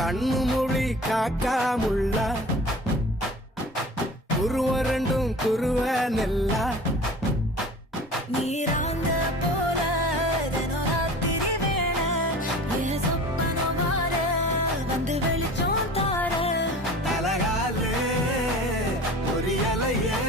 கண்ணு மொழி காக்காமுள்ள குருவ ரெண்டும் குருவ நெல்லா நீராங்க போல தினராத்திரி வேண என் சொப்பனோ மாற வந்து வெளிச்சம் தார தலகாலே பொரியலையே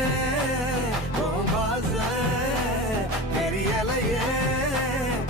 ஓம்பாச பெரியலையே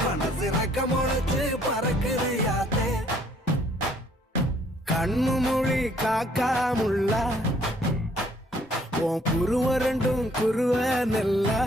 மனசு ரக்க முளைச்சு பறக்குது யாத்தே கண்ணு மொழி காக்காமுள்ள உன் குருவ ரெண்டும் குருவ நெல்லா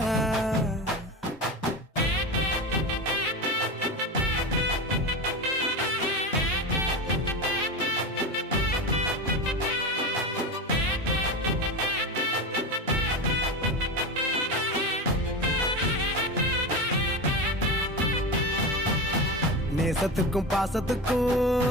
நேசத்துக்கும் பாசத்துக்கும்